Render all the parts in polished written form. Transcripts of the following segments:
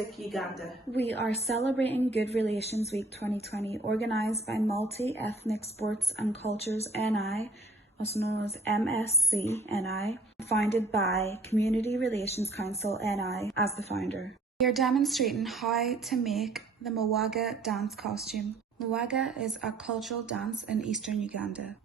Music Uganda. We are celebrating Good Relations Week 2020, organised by Multi-Ethnic Sports and Cultures NI, also known as MSCNI, founded by Community Relations Council NI as the founder. We are demonstrating how to make the Mwaga dance costume. Mwaga is a cultural dance in eastern Uganda.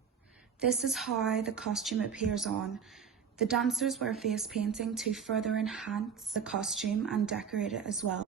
This is how the costume appears on. The dancers wear face painting to further enhance the costume and decorate it as well.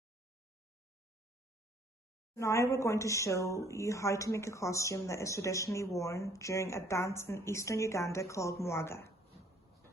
Now we're going to show you how to make a costume that is traditionally worn during a dance in eastern Uganda called Mwaga.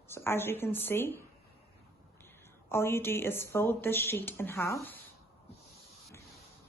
So as you can see, all you do is fold this sheet in half.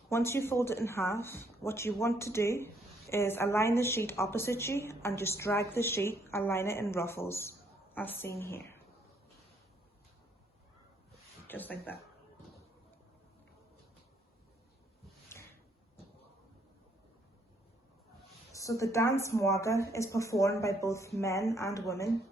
Once you fold it in half, what you want to do is align the sheet opposite you and just drag the sheet, align it in ruffles, as seen here. Just like that. So the dance Mwaga is performed by both men and women.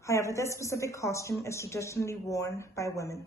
However, this specific costume is traditionally worn by women.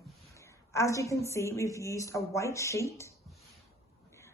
As you can see, we've used a white sheet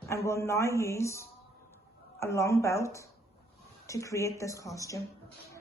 and we'll now use a long belt to create this costume.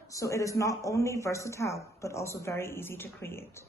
So it is not only versatile, but also very easy to create.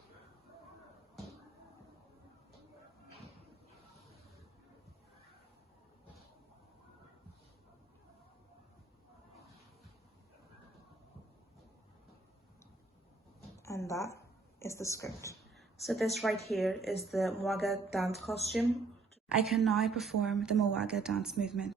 And that is the script. So this right here is the Mwaga dance costume. I can now perform the Mwaga dance movement.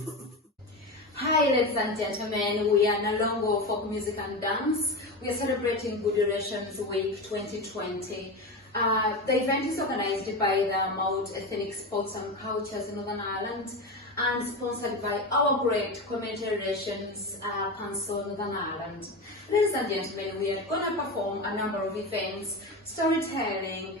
Hi ladies and gentlemen, we are Nolongo Folk Music and Dance. We are celebrating Good Relations Week 2020. The event is organized by the Multi-Ethnic Sports and Cultures in Northern Ireland and sponsored by our great Community Relations Council Northern Ireland. Ladies and gentlemen, we are going to perform a number of events, storytelling,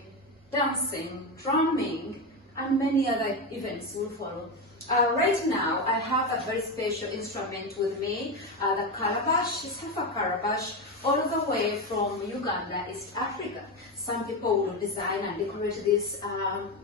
dancing, drumming, and many other events will follow. Right now, I have a very special instrument with me, the calabash. It's half a calabash, all the way from Uganda, East Africa. Some people will design and decorate this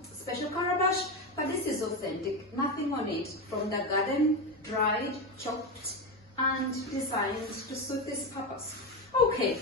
special calabash, but this is authentic, nothing on it, from the garden, dried, chopped, and designed to suit this purpose. Okay,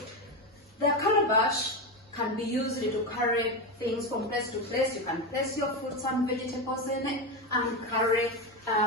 the calabash can be used to carry things from place to place. You can place your fruits and vegetables in it and carry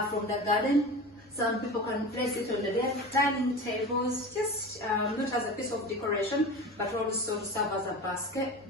from the garden. Some people can place it on their dining tables, just not as a piece of decoration, but also to serve as a basket.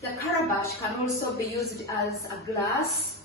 The calabash can also be used as a glass,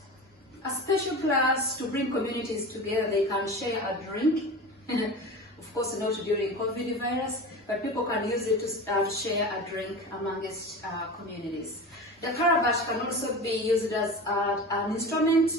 a special glass to bring communities together. They can share a drink. Of course not during COVID virus, but people can use it to share a drink amongst communities. The calabash can also be used as an instrument.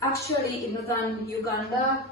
Actually, in northern Uganda,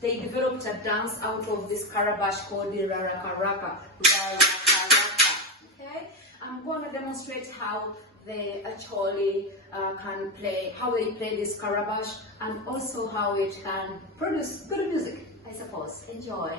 they developed a dance out of this calabash called the rarakaraka. Okay, I'm going to demonstrate how they actually can play, how they play this calabash, and also how it can produce good music, I suppose. Enjoy.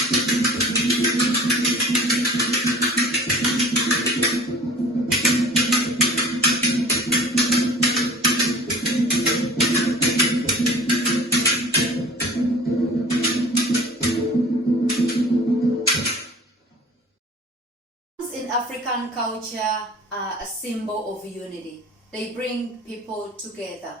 In African culture, a symbol of unity. They bring people together.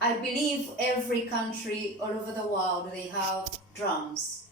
I believe every country all over the world, they have drums.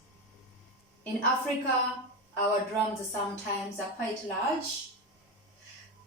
In Africa, our drums sometimes are quite large.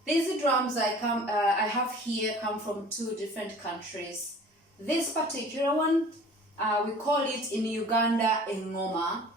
These drums I have here come from 2 different countries. This particular one, we call it in Uganda engoma.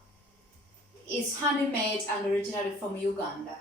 It's handmade and originally from Uganda.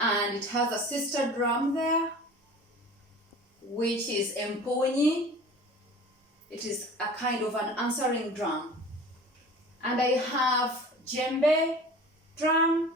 And it has a sister drum there, which is emponyi. It is a kind of an answering drum. And I have djembe drum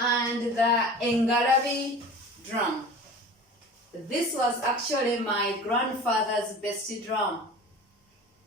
and the engalabi drum. This was actually my grandfather's best drum.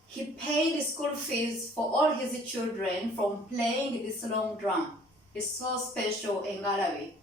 He paid school fees for all his children from playing this long drum. It's so special, engalabi.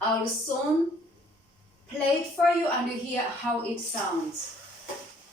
I'll soon play it for you and you hear how it sounds.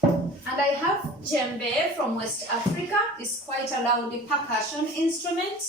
And I have djembe from West Africa. It's quite a loud percussion instrument.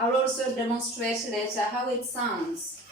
I'll also demonstrate later how it sounds.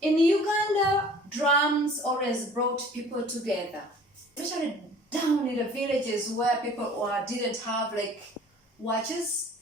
In Uganda, drums always brought people together, especially down in the villages where people didn't have like watches.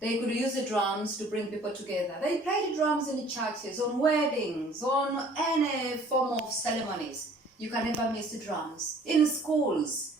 They could use the drums to bring people together. They played drums in churches, on weddings, on any form of ceremonies. You can never miss the drums. In schools,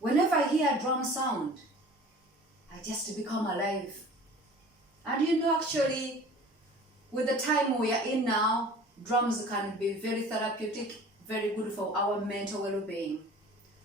whenever I hear a drum sound, I just become alive. And you know, actually, with the time we are in now, drums can be very therapeutic, very good for our mental well-being.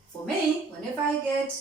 For me, whenever I get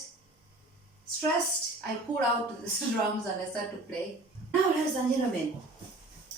stressed, I pull out the drums and I start to play. Now, ladies and gentlemen,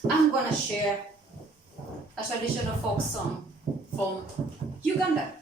I'm gonna share a traditional folk song from Uganda,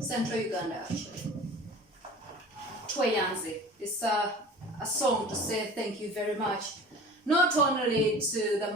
Central Uganda actually. Tweyanze. It's a song to say thank you very much, not only to the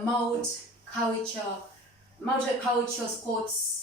multicultural sports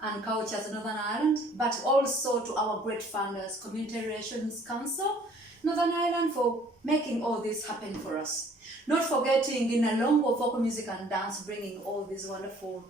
and cultures in Northern Ireland, but also to our great funders, Community Relations Council, Northern Ireland, for making all this happen for us. Not forgetting in Nolongo folk music and dance, bringing all these wonderful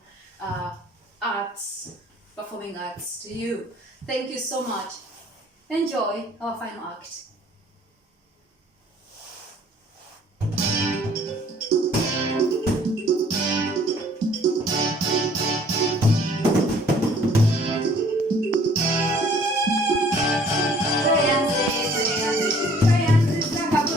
arts, performing arts to you. Thank you so much. Enjoy our final act.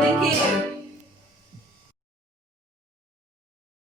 Thank you.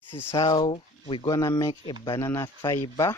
This is how we're gonna make a banana fiber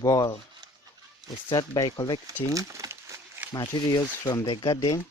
ball. We start by collecting materials from the garden.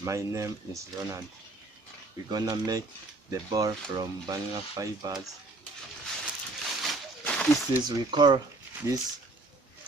My name is Ronald. We're gonna make the ball from banana fibers. We call this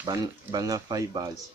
banana fibers.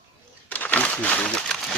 This is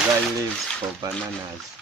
dry leaves for bananas.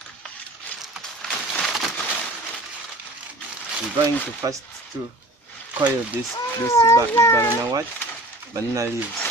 We're going to first to coil this banana leaves.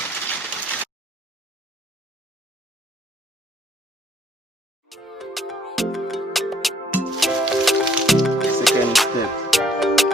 Second step,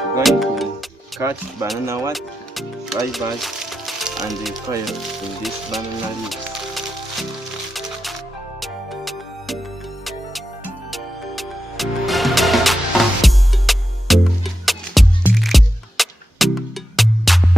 we're going to cut banana fibers and the coil in this banana leaves.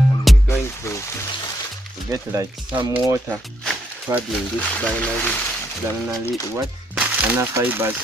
And we're going to get like some water flooding this banana fibers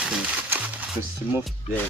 to smooth the.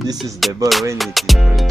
This is the ball when it is ready.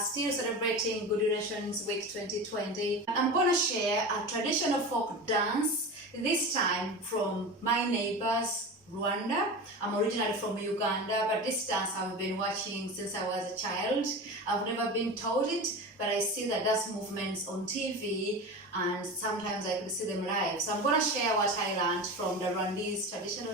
Still celebrating Good Relations Week 2020. I'm going to share a traditional folk dance, this time from my neighbors, Rwanda. I'm originally from Uganda, but this dance I've been watching since I was a child. I've never been taught it, but I see the dance movements on TV, and sometimes I can see them live. So I'm going to share what I learned from the Rwandese traditional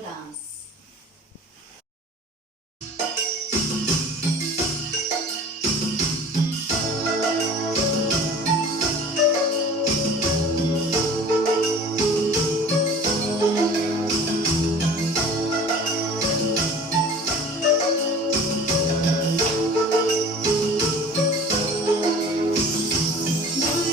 dance.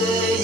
day.